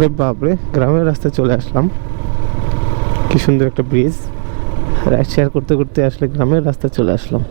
আরে বাপরে, গ্রামের রাস্তায় চলে আসলাম। কি সুন্দর একটা ব্রিজ। রাইড শেয়ার করতে করতে আসলে গ্রামের রাস্তায় চলে আসলাম।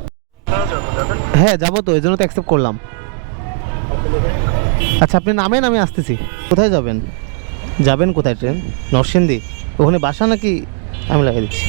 হ্যাঁ যাবো তো, এই জন্য তো অ্যাকসেপ্ট করলাম। আচ্ছা আপনি নামেন, আমি আসতেছি। কোথায় যাবেন? যাবেন কোথায়? ট্রেন নরসিংদী? ওখানে বাসা নাকি? আমি লাগিয়ে দিচ্ছি।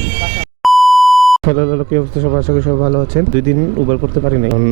হ্যালো হ্যালো, কি অবস্থা সবাই? আশা করি সবাই ভালো আছেন। 2 দিন উবার করতে পারিনি, কারণ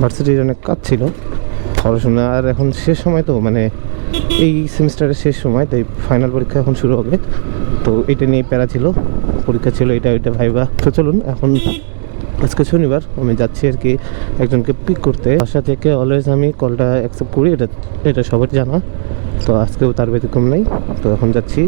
ভার্সিটির অনেক কাজ ছিল, পড়াশোনা। আর এখন শেষ সময় তো, মানে এই সেমিস্টারের শেষ সময়, তাই ফাইনাল পরীক্ষা এখন শুরু হবে। তো এটা নিয়ে প্যারা ছিল, পরীক্ষা ছিল এটা ওইটা ভাইবা। তো চলুন, এখন আজকে শনিবার, আমি যাচ্ছি আর কি একজনকে পিক করতে। বাসা থেকে অলওয়েজ আমি কলটা অ্যাকসেপ্ট করি, এটা সবার জানা। তো আজকেও তার ব্যতিক্রম নেই। তো এখন যাচ্ছি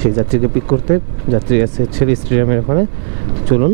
সেই যাত্রীকে পিক করতে। যাত্রী আছে ছেলে স্টেডিয়ামের ওখানে। চলুন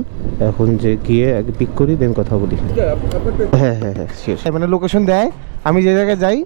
এখন যে গিয়ে আগে পিক করি, দেন কথা বলি। হ্যাঁ হ্যাঁ হ্যাঁ শিওর। মানে লোকেশন দেয়, আমি যে জায়গায় যাই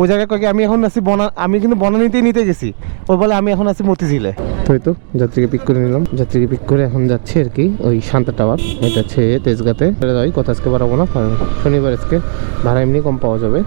ওই জায়গায় কয়েক আমি এখন আছি আমি কিন্তু বনানীতেই নিতে গেছি। ও বলে আমি এখন আছি মতিঝিলে। তো এই তো যাত্রীকে পিক করে নিলাম। যাত্রীকে পিক করে এখন যাচ্ছি আর কি ওই শান্তা টাওয়ার। এটা হচ্ছে তেজগাঁতে। যাই কথা আজকে বাড়াবো না, কারণ শনিবার আজকে ভাড়া এমনি কম পাওয়া যাবে।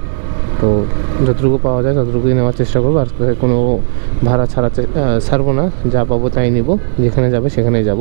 তো যতটুকু পাওয়া যায় ততটুকুই নেওয়ার চেষ্টা করবো। আর কোনো ভাড়া ছাড়বো না, যা পাবো তাই নিব, যেখানে যাবে সেখানেই যাব।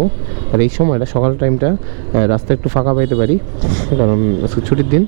আর এই সময়টা সকাল টাইমটা রাস্তা একটু ফাঁকা পাইতে পারি, কারণ ছুটির দিন,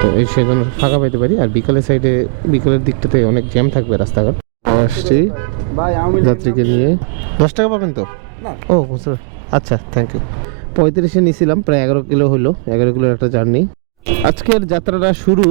তো এই সেজন্য ফাঁকা পাইতে পারি। আর বিকালের দিকটাতে অনেক জ্যাম থাকবে রাস্তাঘাট। আসছি যাত্রীকে নিয়ে। 10 টাকা পাবেন তো? ও আচ্ছা, থ্যাংক ইউ। 35-এ নিয়েছিলাম, প্রায় 11 কিলো হলো, 11 কিলোর একটা জার্নি। আজকের যাত্রাটা শুরু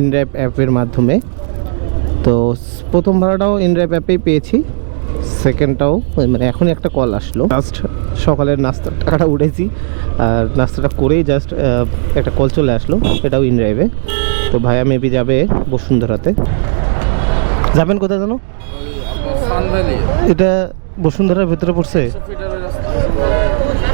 ইনড্রাইভ অ্যাপের মাধ্যমে। তো প্রথম ভাড়াটাও ইনড্রাইভ অ্যাপেই পেয়েছি, সেকেন্ডটাও মানে এখনই একটা কল আসলো। জাস্ট সকালের নাস্তার টাকাটা উঠেছি, আর নাস্তাটা করেই জাস্ট একটা কল চলে আসলো, এটাও ইনড্রাইভে। তো ভাইয়া মেবি যাবে বসুন্ধরাতে। যাবেন কোথায় জানো? এটা বসুন্ধরার ভেতরে পড়ছে।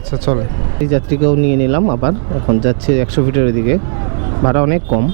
আচ্ছা চলে। এই যাত্রীকেও নিয়ে নিলাম আবার, এখন যাচ্ছে 100 ফিটের দিকে। ভাড়া অনেক কম,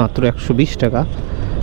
মাত্র 120 টাকা,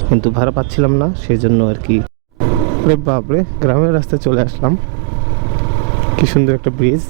কিন্তু ভাড়া পাচ্ছিলাম না, সেই জন্য আর কি। আরে বাপরে, গ্রামের রাস্তায় চলে আসলাম। কি সুন্দর একটা ব্রিজ।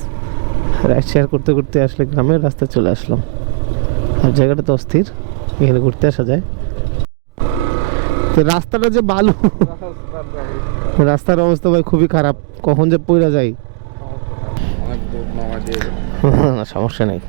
রাইড শেয়ার করতে করতে আসলে গ্রামের রাস্তায় চলে আসলাম। আর জায়গাটা তো অস্থির, এখানে ঘুরতে আসা যায়। তো রাস্তাটা যে বালু, রাস্তার অবস্থা ভাই খুবই খারাপ, কখন যে পড়া যায়। না সমস্যা নেই,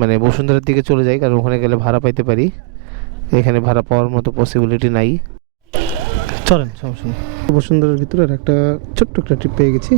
মানে বসুন্ধরার দিকে চলে যাই, কারণ ওখানে গেলে ভাড়া পাইতে পারি, এখানে ভাড়া পাওয়ার মতো পসিবিলিটি নাই। চলেন, সমস্যা নেই। বসুন্ধরার ভিতরে একটা ছোট্ট একটা ট্রিপ পেয়ে গেছি।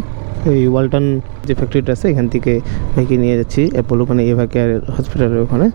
এই ওয়ালটন যে ফ্যাক্টরিটা আছে, এখান থেকে মেয়েকে নিয়ে যাচ্ছি অ্যাপোলো, মানে এভা কেয়ার হসপিটালের ওখানে।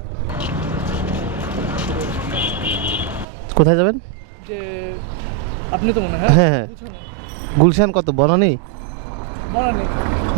কোথায় যাবেন? যে আপনি তো মনে হয় হ্যাঁ হ্যাঁ, গুলশান। কত? বনানী? বনানী।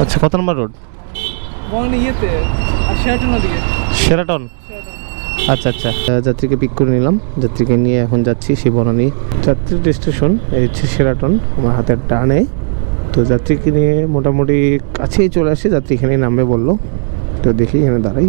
আচ্ছা, কত নম্বর রোড? বনানী ইয়েতে আর শেরাটন ওদিকে। শেরাটন। আচ্ছা আচ্ছা, যাত্রীকে পিক করে নিলাম। যাত্রীকে নিয়ে এখন যাচ্ছি সেই বনানী যাত্রী স্টেশন। এই হচ্ছে শেরাটন আমার হাতের ডানে। তো যাত্রীকে নিয়ে মোটামুটি কাছেই চলে আসি, যাত্রী এখানে নামবে বললো। তো দেখি এখানে দাঁড়াই।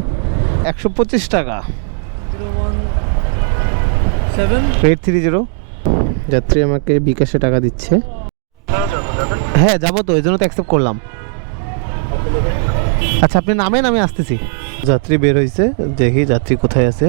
125 টাকা, 830। যাত্রী আমাকে বিকাশে টাকা দিচ্ছে। হ্যাঁ যাবো তো, এই জন্য তো অ্যাকসেপ্ট করলাম। আচ্ছা আপনি নামেন, আমি আসতেছি। যাত্রী বের হয়েছে, দেখি যাত্রী কোথায় আছে।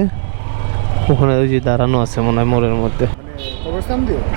ওখানে ওই যে দাঁড়ানো আছে মনে হয় মোড়ের মধ্যে।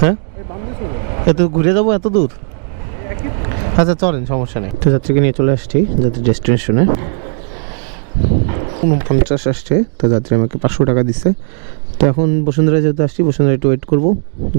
হ্যাঁ, এত ঘুরে যাবো এত দূর? আচ্ছা চলেন, সমস্যা নেই। তো যাত্রীকে নিয়ে চলে আসছি যাত্রী ডেস্টিনেশনে। 49 আসছে, তো যাত্রী আমাকে 500 টাকা দিচ্ছে। তো এখন বসুন্ধরা যেহেতু আসছি, বসুন্ধরা একটু ওয়েট করবো,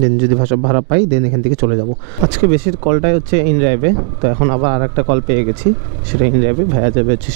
দেন যদি ভাড়া পাই দেন এখান থেকে চলে যাব। আজকে বেশির কলটাই হচ্ছে ইন ড্রাইভে। তো এখন আবার আর একটা কল পেয়ে গেছি, সেটা ইন ড্রাইভে। ভাইয়া যাবে হচ্ছে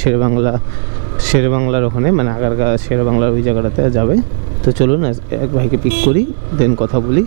শেরেবাংলার ওখানে, মানে আগারগা শেরেবাংলার ওই জায়গাটাতে যাবে। তো চলুন এক ভাইকে পিক করি, দেন কথা বলি।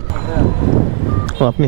ও আপনি?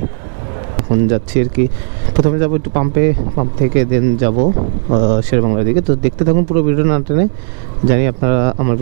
এখন যাচ্ছি আর কি, প্রথমে যাবো একটু পাম্প থেকে দেন যাব শেরেবাংলার দিকে। তো দেখতে থাকুন পুরো ভিডিও না টেনে। জানি আপনারা আমার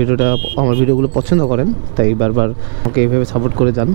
ভিডিওগুলো পছন্দ করেন, তাই বারবার আমাকে এইভাবে সাপোর্ট করে যান।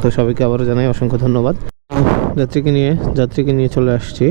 তো সবাইকে আবারও জানাই অসংখ্য ধন্যবাদ। যাত্রীকে নিয়ে চলে আসছি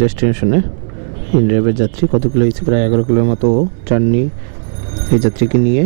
ডেস্টিনেশনে। ইন্ডিয়ার যাত্রী কত কিলো হয়েছে? প্রায় 11 কিলোর মতো জার্নি এই যাত্রীকে নিয়ে।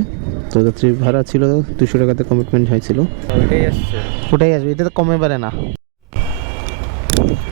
তো যাত্রীর ভাড়া ছিল 200 টাকাতে কমিটমেন্ট হয়েছিল। ওটাই আসবে, এটা তো কমে পারে না।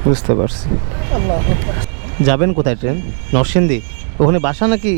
বুঝতে পারছি। যাবেন কোথায়? ট্রেন নরসিংদী? ওখানে বাসা নাকি?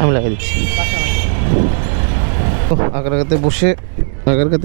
আমি লাগিয়ে দিচ্ছি। আগারগাতে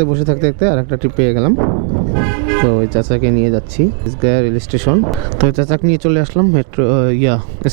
বসে থাকতে থাকতে আর একটা ট্রিপ পেয়ে গেলাম। তো ওই চাচাকে নিয়ে যাচ্ছি তেজগাঁ রেল স্টেশন। তো চাচাকে নিয়ে চলে আসলাম মেট্রো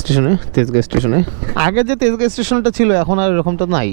স্টেশনে, তেজগাঁ স্টেশনে। আগে যে তেজগাঁ স্টেশনটা ছিল এখন আর এরকম তো নাই।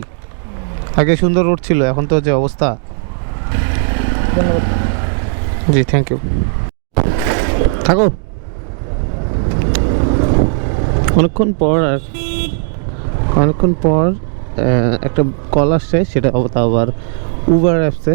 আগে সুন্দর রোড ছিল, এখন তো যে অবস্থা। ধন্যবাদ। জি থ্যাংক ইউ। থাকো। অনেকক্ষণ পর একটা কল আসছে, সেটা আবার উবার অ্যাপসে,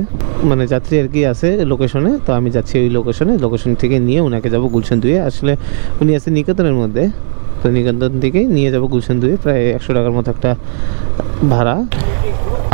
মানে যাত্রী আর কি আছে লোকেশনে। তো আমি যাচ্ছি ওই লোকেশন থেকে নিয়ে ওনাকে যাবো গুলশান 2-এ। আসলে উনি আছে নিকেতনের মধ্যে, তো নিকেতন থেকে নিয়ে যাবো গুলশান 2-এ। প্রায় 100 টাকার মতো একটা ভাড়া।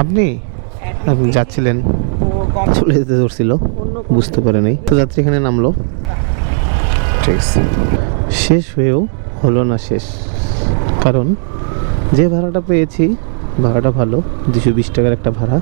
আপনি যাচ্ছিলেন, চলে যেতে ধরছিল, বুঝতে পারে নাই। তো যাত্রী এখানে নামলো। ঠিক আছে, শেষ হয়েও হলো না শেষ, কারণ যে ভাড়াটা পেয়েছি ভাড়াটা ভালো, 220 টাকার একটা ভাড়া,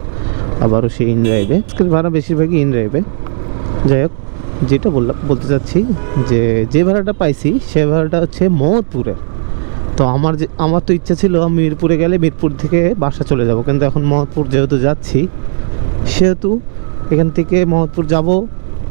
আবারও সে ইন ড্রাইভে। আজকের ভাড়া বেশিরভাগই ইন ড্রাইভে। যাই হোক, যেটা বলতে চাচ্ছি যে ভাড়াটা পাইছি সে ভাড়াটা হচ্ছে মোহাম্মদপুরে। তো আমার তো ইচ্ছা ছিল আমি মিরপুরে গেলে মিরপুর থেকে বাসা চলে যাব, কিন্তু এখন মোহাম্মদপুর যেহেতু যাচ্ছি সেহেতু এখান থেকে মোহাম্মদপুর যাব,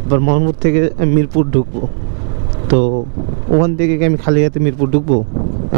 আবার মোহাম্মদপুর থেকে মিরপুর ঢুকবো। তো ওখান থেকে কি আমি খালি হাতে মিরপুর ঢুকবো?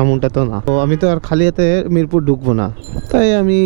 এমনটা তো না। তো আমি তো আর খালি হাতে মিরপুর ঢুকবো না, তাই আমি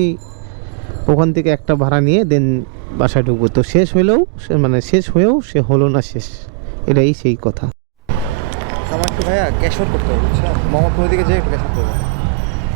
ওখান থেকে একটা ভাড়া নিয়ে দেন বাসায় ঢুকবো। তো শেষ হয়েও সে হলো না শেষ, এটাই সেই কথা। আমার একটু ভাইয়া ক্যাশওয়ার করতে হবে, বুঝছেন? মোহাম্মদপুর দিকে যেয়ে একটু ক্যাশওয়ার করবো।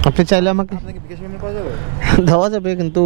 আপনি চাইলে আমাকে আপনাকে বিকাশ পেমেন্ট করা যাবে? দেওয়া যাবে, কিন্তু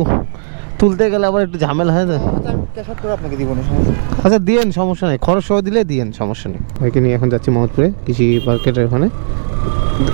তুলতে গেলে আবার একটু ঝামেলা হয় না। আচ্ছা, আমি ক্যাশওয়ার করে আপনাকে দিব না, সমস্যা নেই। আচ্ছা দিয়েন, সমস্যা নেই, খরচ সহ দিলে দিয়েন, সমস্যা নেই। ভাইকে নিয়ে এখন যাচ্ছি মোহাম্মদপুরে কৃষি মার্কেটের ওখানে।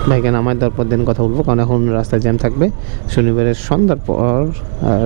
ভাইকে নামায় দেওয়ার পর দিন কথা বলবো, কারণ এখন রাস্তায় জ্যাম থাকবে। শনিবারের সন্ধ্যার পর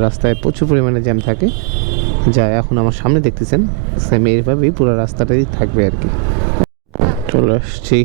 রাস্তায় প্রচুর পরিমাণে জ্যাম থাকে, যা এখন আমার সামনে দেখতেছেন সেম এইভাবেই পুরো রাস্তাটাই থাকবে আর কি। চলে আসছি,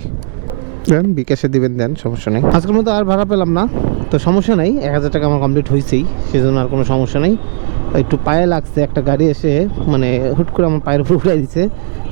দেন বিকাশে দিবেন, দেন সমস্যা নেই। আজকের মতো আর ভাড়া পেলাম না, তো সমস্যা নেই, 1000 টাকা আমার কমপ্লিট হয়েছেই, সেজন্য আর কোনো সমস্যা নেই। একটু পায়ে লাগছে, একটা গাড়ি এসে মানে হুট করে আমার পায়ের উপর উড়াই দিছে,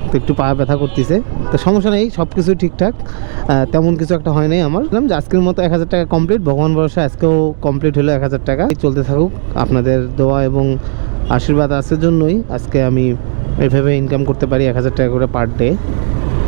তো একটু পা ব্যথা করতেছে। তো সমস্যা নেই, সব কিছু ঠিকঠাক, তেমন কিছু একটা হয় নাই আমার। বললাম যে আজকের মতো 1000 টাকা কমপ্লিট, ভগবান ভরসা আজকেও কমপ্লিট হলো 1000 টাকা। চলতে থাকুক, আপনাদের দোয়া এবং আশীর্বাদ আছে জন্যই আজকে আমি এইভাবে ইনকাম করতে পারি 1000 টাকা করে পার ডে।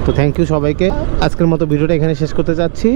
তো থ্যাংক ইউ সবাইকে। আজকের মতো ভিডিওটা এখানে শেষ করতে চাচ্ছি।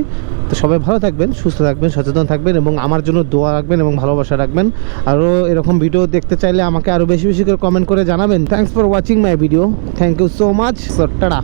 তো সবাই ভালো থাকবেন, সুস্থ থাকবেন, সচেতন থাকবেন এবং আমার জন্য দোয়া রাখবেন এবং ভালোবাসা রাখবেন। আরও এরকম ভিডিও দেখতে চাইলে আমাকে আরও বেশি বেশি করে কমেন্ট করে জানাবেন। Thanks for watching my video, thank you so much. So tata,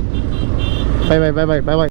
bye bye bye bye bye by.